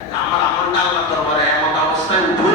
আমার আমলটা আল্লাহ দরবারে এমন অবস্থায় উঠো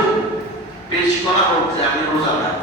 পেশ করা হোক যে আমি রোজাদার।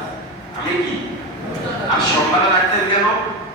আমি কি আর সোমবার রাখতেন কেন?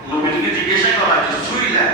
নবীকে জিজ্ঞাসা করা হয়েছে সুইলা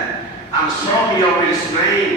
আন সাওম ইয়াউমিল ইসনাইন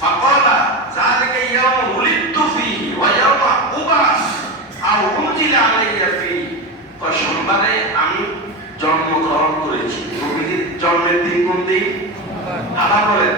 ফাকালা যালিকা ইয়াউম উলিদতু ফীহি ওয়া ইয়াউমা উবাস আও উনজিলা আলাইয়া ফীহি। সোমবারে আমি জন্মগ্রহণ করেছি। নবীর জন্মের দিন কোন দিন? আবার বলেন।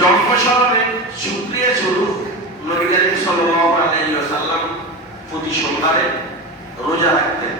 জন্ম স্মরণে শুকরিয়া স্বরূপ নবী করিম সাল্লাল্লাহু আলাইহি ওয়াসাল্লাম প্রতি সোমবারে রোজা রাখতেন।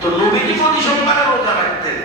তো নবীজি প্রতি সোমবারে রোজা রাখতেন।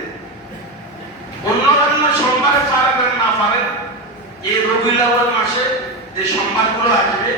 অন্যান্য সোমবারে পারেন না পারেন, এই রবিউল আউয়াল মাসে যে সোমবারগুলো আসবে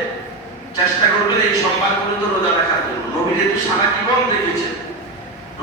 চেষ্টা করবেন এই সোমবারগুলোতে রোজা রাখার জন্য। নবী যেহেতু সারা জীবন দেখেছেন,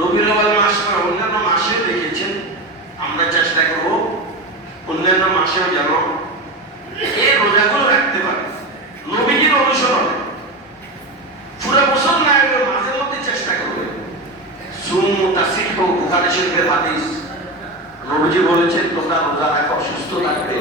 রবিউল আউয়াল মাস না অন্যান্য মাসেও দেখেছেন, আমরা চেষ্টা করব অন্যান্য মাসেও যেন এই রোজাগুলো রাখতে পারে নবীজির অনুসরণে। পুরো বছর না এলে মাঝে মধ্যে চেষ্টা করবে। সুমু তাসিহু বুখারী শরীফের হাদিস, নবীজি বলেছেন তোমরা রোজা রাখো সুস্থ থাকবে।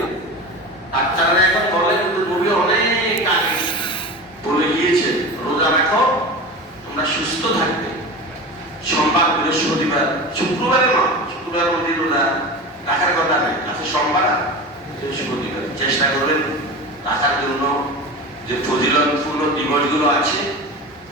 ডাক্তাররা এখন বলে কিন্তু নবী অনেক আগে বলে গিয়েছেন রোজা রাখো তোমরা সুস্থ থাকবে। সোমবার, বৃহস্পতিবার, শুক্রবারে নয়, শুক্রবার মধ্যে রোজা রাখার কথা নেই। আচ্ছা সোমবার বৃহস্পতিবার চেষ্টা করবেন রাখার জন্য। যে ফজিলতপূর্ণ দিবসগুলো আছে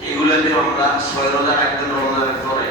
এগুলোতে আমরা 6 রোজা রাখবেন রমজানের পরে,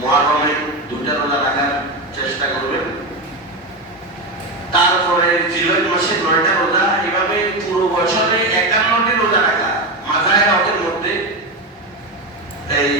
মুহররমে 2টা রোজা রাখার চেষ্টা করবেন। তারপরে জিলহজ মাসে 9টা রোজা, এভাবে পুরো বছরে 51টি রোজা রাখা। মাজাহির হকের মধ্যে এই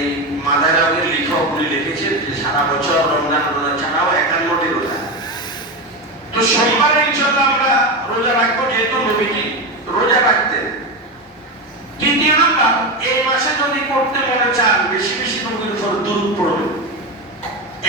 মাজাহির হকের লেখক উনি লিখেছেন যে সারা বছর রমজান রোজা ছাড়াও 51টি রোজা। তো সোমবারে ইনশাআল্লাহ আমরা রোজা রাখবো যেহেতু নবীজি রোজা রাখতেন। দ্বিতীয় নাম্বার, এই মাসে যদি করতে মনে চান বেশি বেশি নবীর উপর দুরূদ পড়বেন।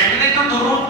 এমনি তো দুরূদ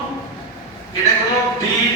এটা কোনো দিন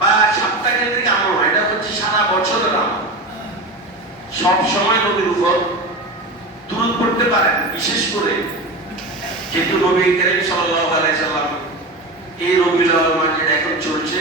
বা সপ্তাহ কেন্দ্রিক আমল নয়, এটা হচ্ছে সারা বছরের আমল। সব সময় নবীর উপর দুরূদ পড়তে পারেন। বিশেষ করে যেহেতু নবী করিম সাল্লাল্লাহু আলাইহি সাল্লাম এই রবিউল আউয়াল মাস যেটা এখন চলছে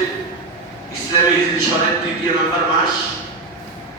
ইসলামী হিজরি সনের 3য় নাম্বার মাস,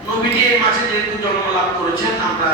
নবীজি এই মাসে যেহেতু জন্ম লাভ করেছেন আমরা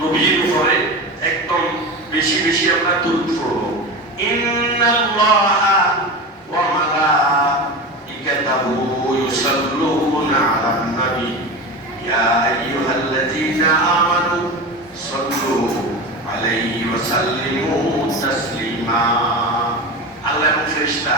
নবীজির উপরে একদম বেশি বেশি আমরা দুরূদ পড়ব। ইন্নাল্লাহা ওয়া মালাইকাতাহু ইউসাল্লুনা আলান নবী ইয়া আইয়ুহাল্লাযীনা আমানু সাল্লু আলাইহি ওয়া সাল্লিমু তাসলিমা। আল্লাহ এবং ফেরেশতা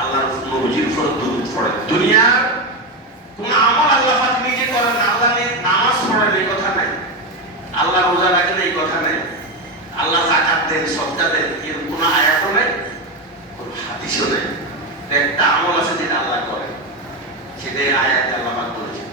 আল্লাহর নবীজির উপর দুরূদ পড়ে। দুনিয়ার কোন আমল আল্লাহ পাক নিজে করেন না। আল্লাহ নামাজ পড়েন এই কথা নাই, আল্লাহ রোজা রাখেন এই কথা নাই, আল্লাহ যাকাত দেন সদকা দেন এর কোন আয়াতও নেই, কোন হাদিসও নেই। একটা আমল আছে যেটা আল্লাহ করেন, সেটাই আয়াতে আল্লাহ পাক বলেছেন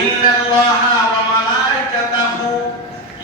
ইন্নাল্লাহা ওয়া মালাইকাতাহু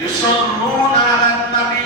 ইউসাল্লুনা আলান নবী।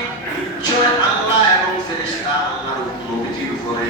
আল্লাহ এবং ফেরেশতা আল্লাহর নবীজির উপরে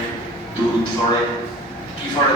দুরূদ পড়ে। কি পড়ে?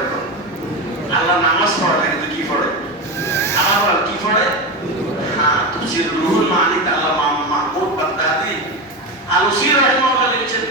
আল্লাহ নামাজ পড়ে না কিন্তু কি পড়ে? আবার কি পড়ে? হ্যাঁ, তাফসীর রুহুল মাআনি আল্লাহ মাহমুদ বাগদাদি আলুসি রাহিমাহুল্লাহ লিখেছেন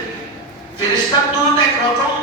ফেরেশতার দুরূদ এক রকম,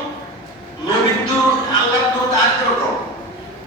নবীর দুরূদ আল্লাহর দুরূদ আরেক রকম।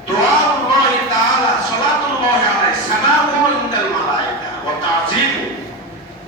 দুআউল্লাহ তাআলা সালাতুল্লাহ আলাইহি সালামু ইনদাল মালায়েকা ওয়া তা'যীমু।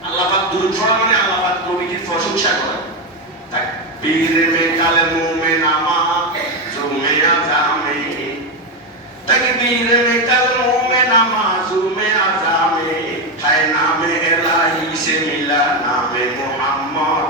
আল্লাহ পাক দুরূদ পড়া মানে আল্লাহ পাক নবীর প্রশংসা করেন। তাকবীর মে কালমু মে নামা জুমে আযামে, तकबीर में कलमों में नमाजों में आज़ामे, है नामे इलाही से मिला नामे मोहम्मद।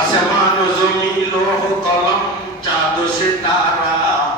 आसमान ज़मीन लोह कलम चाँद सितारा,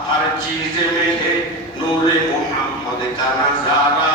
हर चीज में है नूरे मोहम्मद का नज़ारा।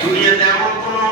দুনিয়াতে এমন কোনো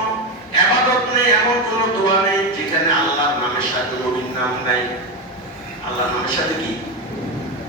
ইবাদত নেই, এমন কোনো দোয়া নেই যেখানে আল্লাহর নামের সাথে নবীর নাম নাই। আল্লাহর নামের সাথে কি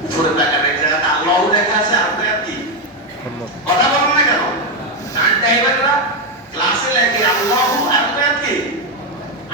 উপরে তাকান এক জায়গাতে আল্লাহও দেখা আছে, আর কি কথা বলেন না কেন? গান টাইবাররা ক্লাসে লাগে আল্লাহু আর কি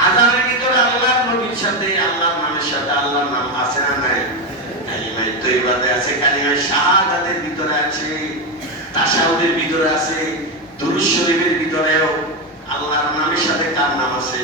আযানের ভিতরে আল্লাহর নবীর সাথে আল্লাহর নামের সাথে আল্লাহর নাম আছে না নাই? কালিমায়ে তয়্যিবাতে আছে, কালিমায়ে শাহাদাতের ভিতরে আছে, তাশাহুদের ভিতরে আছে, দুরূদ শরীফের ভিতরেও আল্লাহর নামের সাথে কার নাম আছে?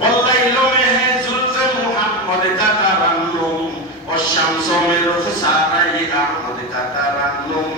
ওয়াল্লাইলু মে হে জুলফে মুহাম্মদ কা তারান্নুম ওয়াশ शम्सों में रुखसारा ये आमद का तरन्नुम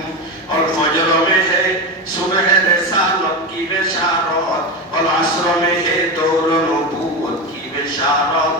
और फजर में है सुबह रिसालत की बशारत और असर में है दौर नबूवत की बशारत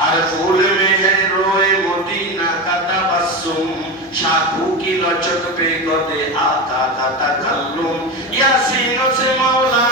हर फूल में है रोए मदीना का तबस्सुम शाखों की लचक पे गदे आका का तकल्लुम यासीनों से मौला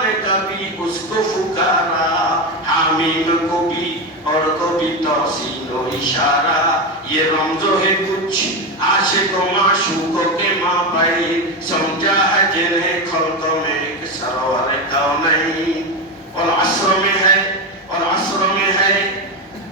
ने कभी उसको पुकारा हामीम को भी और कभी तौसीनो इशारा ये रमज़ो है कुछ आशिकों माशूकों के माबैन समझा है जिन्हें खल्क़ों में एक सरवर कौनैन और असर में है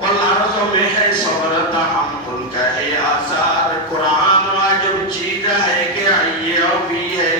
और अर्ज़ में है सब्र तहम्मुल का है आसार कुरान वाजिब चीज़ है कि ये भी है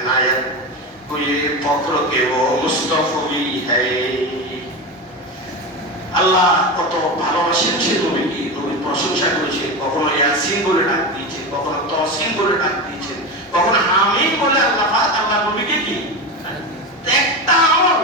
इनायत को ये पकड़ के वो मुस्तफ़ी है আল্লাহ কত ভালোবাসেন সে নবীকে, নবীর প্রশংসা করেছেন, কখনো ইয়াসিন বলে ডাক দিয়েছেন, কখনো তসিন বলে ডাক দিয়েছেন, কখনো আমিন বলে আল্লাহ পাক আল্লাহ নবীকে কি একটা আমল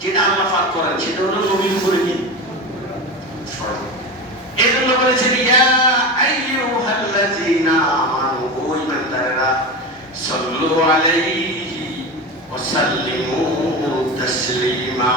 যেটা আল্লাহ পাক করেন সেটা হলো নবীর উপরে কি এই জন্য বলেছেন ইয়া আইয়ুহাল্লাযীনা আমানু ও ঈমানদাররা সাল্লু আলাইহি ওয়া সাল্লিমু তাসলিমা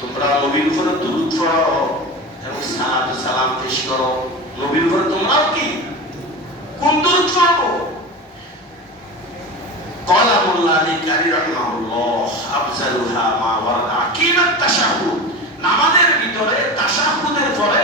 তোমরা নবীর উপরে দুরূদ পড়ো এবং সালাত ও সালাম পেশ করো। নবীর উপরে তোমরাও কি কোন দুরূদ পড়ো? ক্বালা মুল্লা আলী কারি রাহিমাহুল্লাহ আফজালুহা মা ওয়ারাদা আকিদাত তাশাহুদ নামাজের ভিতরে তাশাহুদের পরে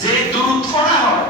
যে দুরূদ পড়া হয়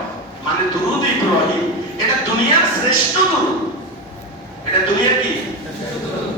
মানে দুরূদ ইব্রাহিম এটা দুনিয়ার শ্রেষ্ঠ দুরূদ। এটা দুনিয়ার কি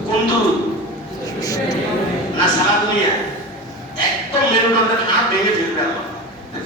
কোন দুরূদ না সারা দুনিয়া একদম মেরুদণ্ডের হাড় ভেঙে ফেলবে আল্লাহ।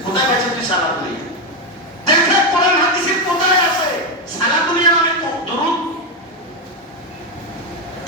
কোথায় গেছে তুই সারা দুনিয়া দেখে কোরআন হাদিসে কোথায় আছে সারা দুনিয়া নামে দুরূদ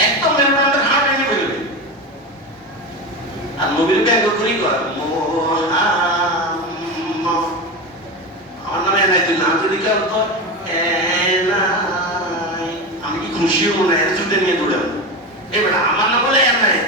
একদম মেরুদণ্ডের হাড় ভেঙে ফেলবে। আর নবীর ব্যঙ্গ করি কর আমার নামে এনায়তুল নাম যদি কেউ তো আমি কি খুশিও মনে হয় জুতে নিয়ে দৌড়াবো এবার আমার নাম বলে এনায়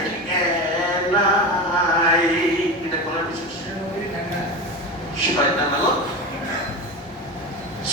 এটা কোন বিশেষ শয়তান হলো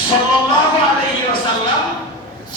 সাল্লাল্লাহু আলাইহি ওয়াসাল্লাম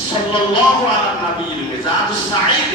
সাল্লাল্লাহু আলা নবিয়িল মিজাজুস সাঈদ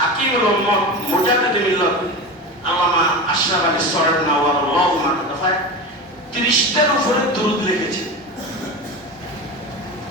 হাকিমুল উম্মাহ মুজাদ্দিদ মিল্লাত আল্লামা আশরাফ আলী সরদ নাওয়ারাল্লাহু মাতাফায় 30টার উপরে দুরূদ লিখেছে।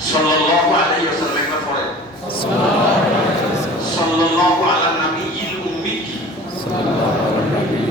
সাল্লাল্লাহু আলাইহি ওয়াসাল্লাম একবার পড়েন সাল্লাল্লাহু আলা নবিয়িল উম্মি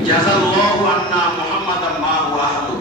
জাযাল্লাহু আন্না মুহাম্মাদান মা হুয়া আহলু।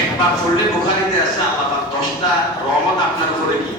একবার পড়লে বুখারীতে আছে আল্লাহ পাক 10টা রহমত আপনার উপরে কি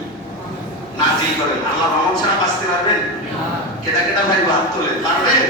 নাযিল করেন। আল্লাহ রহমত ছাড়া বাঁচতে পারবেন? কেটা কেটা ভাই হাত তোলে পারবেন?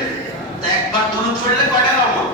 তো একবার দুরূদ পড়লে কয়টা রহমত?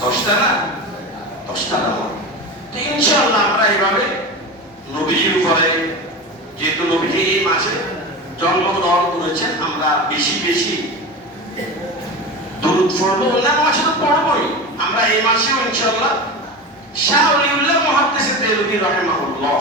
10টা না 10টা রহমত। তো ইনশাআল্লাহ আমরা এইভাবে নবীর উপরে যেহেতু নবীজি এই মাসে জন্মগ্রহণ করেছেন আমরা বেশি বেশি দুরূদ পড়বো। অন্যান্য মাসে তো পড়বোই, আমরা এই মাসেও ইনশাআল্লাহ শাহ ওলিউল্লাহ মুহাদ্দিস দেলভী রাহিমাহুল্লাহ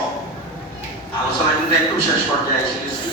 আলোচনা কিন্তু একদম শেষ পর্যায়ে এসে গেছি।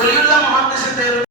ওলিউল্লাহ মুহাদ্দিস দেলভী